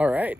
All right,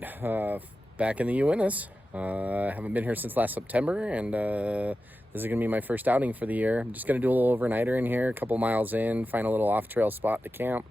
back in the Uintas. I haven't been here since last September, and this is going to be my first outing for the year. I'm just going to do a little overnighter in here, a couple miles in, find a little off-trail spot to camp,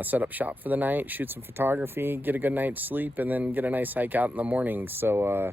set up shop for the night, shoot some photography, get a good night's sleep, and then get a nice hike out in the morning. So,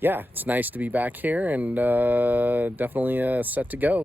yeah, it's nice to be back here, and definitely set to go.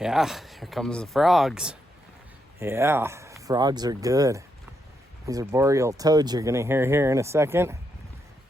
Yeah, here comes the frogs. Yeah, frogs are good. These are boreal toads you're gonna hear here in a second,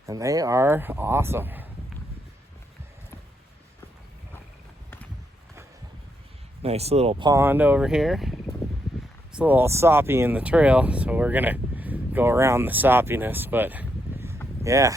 and they are awesome. Nice little pond over here. It's a little soppy in the trail, so we're gonna go around the soppiness, but yeah,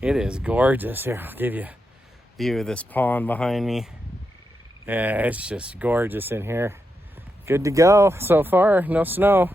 it is gorgeous. Here, I'll give you a view of this pond behind me. Yeah, it's just gorgeous in here. Good to go so far, no snow.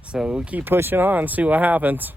So we keep pushing on, see what happens.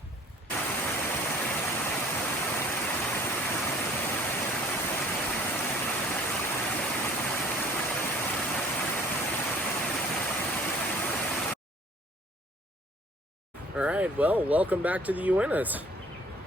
All right, well, welcome back to the Uintas.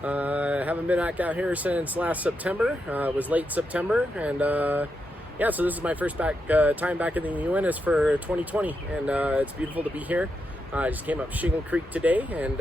I haven't been back out here since last September. It was late September, and yeah, so this is my first time back in the Uintas for 2020, and it's beautiful to be here. I just came up Shingle Creek today, and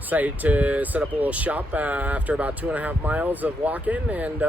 decided to set up a little shop after about 2.5 miles of walking, and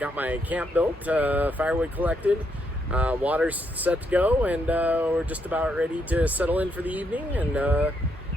got my camp built, firewood collected, water's set to go, and we're just about ready to settle in for the evening. And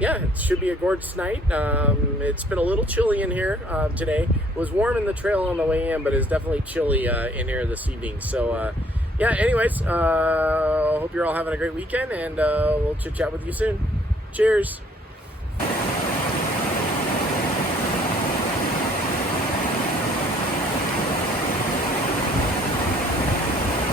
yeah, it should be a gorgeous night. It's been a little chilly in here today. It was warm in the trail on the way in, but it's definitely chilly in here this evening. So yeah, anyways, hope you're all having a great weekend, and we'll chit chat with you soon. Cheers.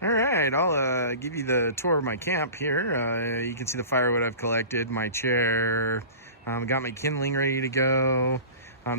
All right, I'll give you the tour of my camp here. You can see the firewood I've collected, my chair, got my kindling ready to go.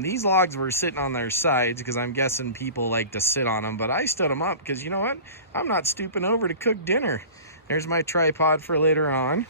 These logs were sitting on their sides because I'm guessing people like to sit on them, but I stood them up because you know what? I'm not stooping over to cook dinner. There's my tripod for later on.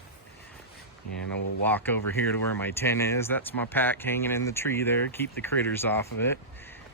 And we'll walk over here to where my tent is. That's my pack hanging in the tree there, keep the critters off of it.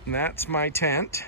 And that's my tent.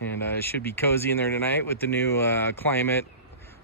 And it should be cozy in there tonight with the new climate.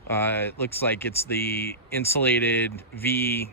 It looks like it's the insulated V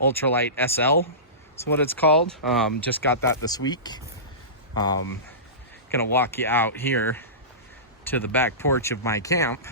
Ultralight SL. That's what it's called. Just got that this week. Gonna walk you out here to the back porch of my camp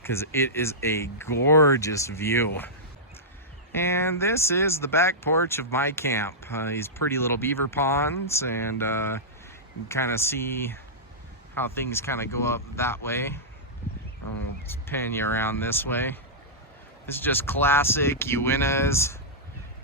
because it is a gorgeous view. And this is the back porch of my camp. These pretty little beaver ponds, and you can kind of see how things kind of go up that way. I'll just pan you around this way. This is just classic Uintas,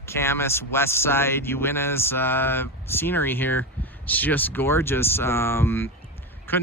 Camas, West Side Uintas scenery here. It's just gorgeous. Couldn't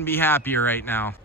be happier right now.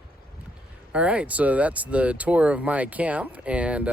All right, so that's the tour of my camp, and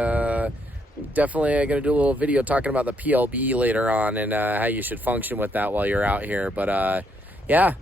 definitely I'm gonna do a little video talking about the PLB later on and how you should function with that while you're out here. But yeah,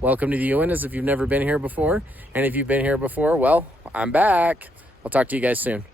welcome to the Uintas if you've never been here before. And if you've been here before, well, I'm back. I'll talk to you guys soon.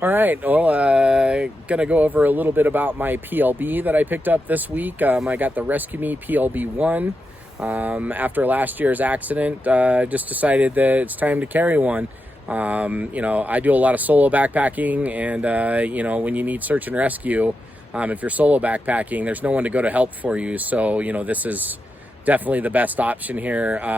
All right, well, gonna go over a little bit about my PLB that I picked up this week. I got the Rescue Me PLB 1. After last year's accident, just decided that it's time to carry one. You know, I do a lot of solo backpacking, and you know, when you need search and rescue, if you're solo backpacking, there's no one to go to help for you. So, you know, this is definitely the best option here.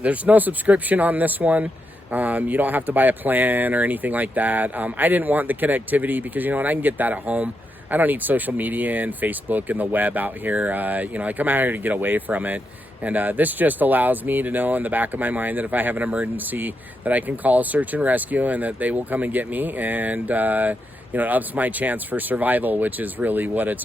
There's no subscription on this one. You don't have to buy a plan or anything like that. I didn't want the connectivity because, you know what, I can get that at home. I don't need social media and Facebook and the web out here. You know, I come out here to get away from it. And this just allows me to know in the back of my mind that if I have an emergency, that I can call search and rescue and that they will come and get me. And you know, it ups my chance for survival, which is really what it's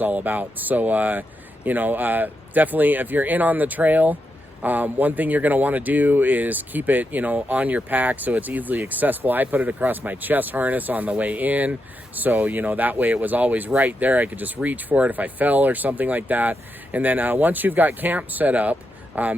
all about. So definitely if you're in on the trail, one thing you're going to want to do is keep it, on your pack so it's easily accessible. I put it across my chest harness on the way in, so, that way it was always right there. I could just reach for it if I fell or something like that. And then once you've got camp set up,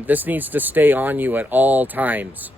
this needs to stay on you at all times.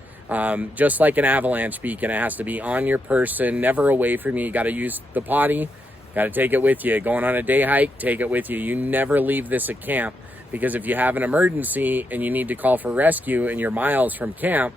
Just like an avalanche beacon, it has to be on your person, never away from you. You got to use the potty, got to take it with you. Going on a day hike, take it with you. You never leave this at camp, because if you have an emergency and you need to call for rescue and you're miles from camp,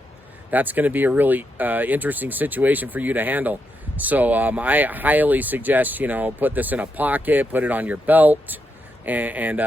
that's going to be a really interesting situation for you to handle. So I highly suggest, put this in a pocket, put it on your belt, and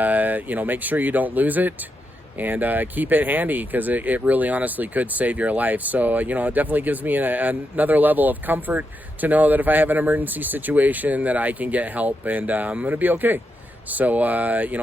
make sure you don't lose it. And keep it handy, because it really honestly could save your life. So, it definitely gives me another level of comfort to know that if I have an emergency situation that I can get help, and I'm going to be okay. So,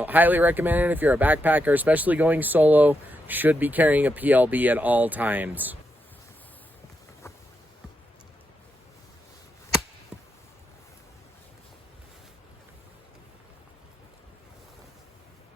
highly recommend it if you're a backpacker, especially going solo. Should be carrying a PLB at all times.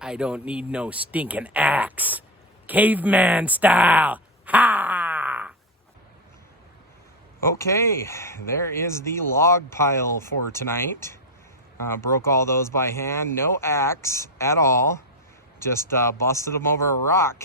I don't need no stinking axe. Caveman style. Ha! Okay, there is the log pile for tonight. Broke all those by hand, no axe at all. Just busted them over a rock.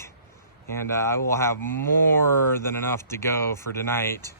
And I will have more than enough to go for tonight.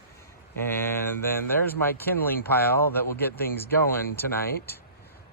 And then there's my kindling pile that will get things going tonight,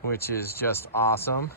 which is just awesome.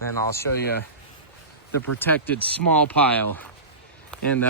Then I'll show you the protected small pile. And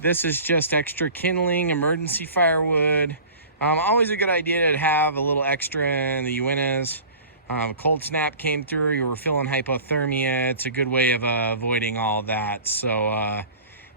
this is just extra kindling, emergency firewood. Always a good idea to have a little extra in the Uintas. A cold snap came through, you were feeling hypothermia. It's a good way of avoiding all that. So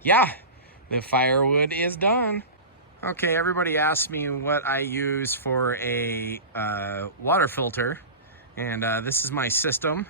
yeah, the firewood is done. Okay, everybody asked me what I use for a water filter. And this is my system.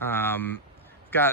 Got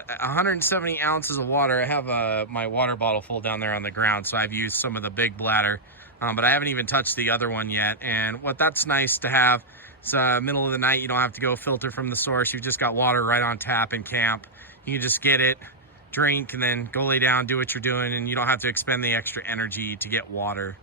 170 ounces of water. I have my water bottle full down there on the ground, so I've used some of the big bladder, but I haven't even touched the other one yet. And what that's nice to have, it's middle of the night, you don't have to go filter from the source. You've just got water right on tap in camp. You can just get it, drink, and then go lay down, do what you're doing, and you don't have to expend the extra energy to get water.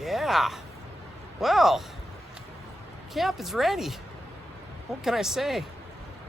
Yeah, well, camp is ready. What can I say?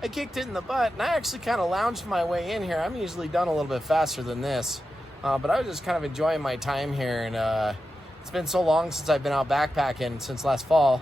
I kicked it in the butt, and I actually kind of lounged my way in here. I'm usually done a little bit faster than this, but I was just kind of enjoying my time here, and it's been so long since I've been out backpacking, since last fall.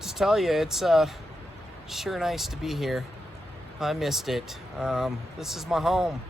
Just tell you, it's sure nice to be here. I missed it. This is my home.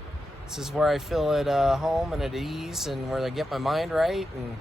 This is where I feel at home and at ease, and where I get my mind right. And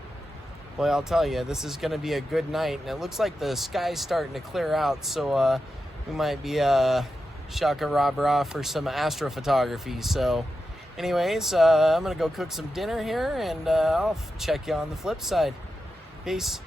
boy, I'll tell you, this is going to be a good night. And it looks like the sky's starting to clear out, so we might be shaka rah for some astrophotography. So anyways, I'm going to go cook some dinner here, and I'll check you on the flip side. Peace.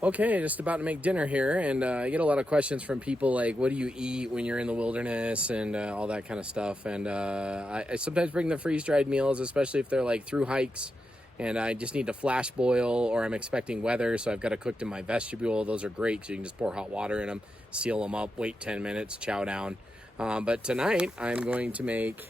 Okay, just about to make dinner here, and I get a lot of questions from people like, what do you eat when you're in the wilderness, and all that kind of stuff. And I sometimes bring the freeze-dried meals, especially if they're like through hikes, and I just need to flash boil, or I'm expecting weather, so I've got it cooked in my vestibule. Those are great, so you can just pour hot water in them, seal them up, wait 10 minutes, chow down. But tonight, I'm going to make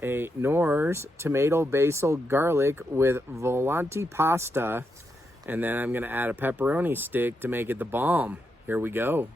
a Knorr's tomato, basil, garlic with volante pasta. And then I'm going to add a pepperoni stick to make it the bomb. Here we go.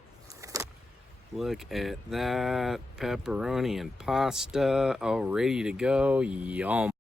Look at that pepperoni and pasta all ready to go. Yum.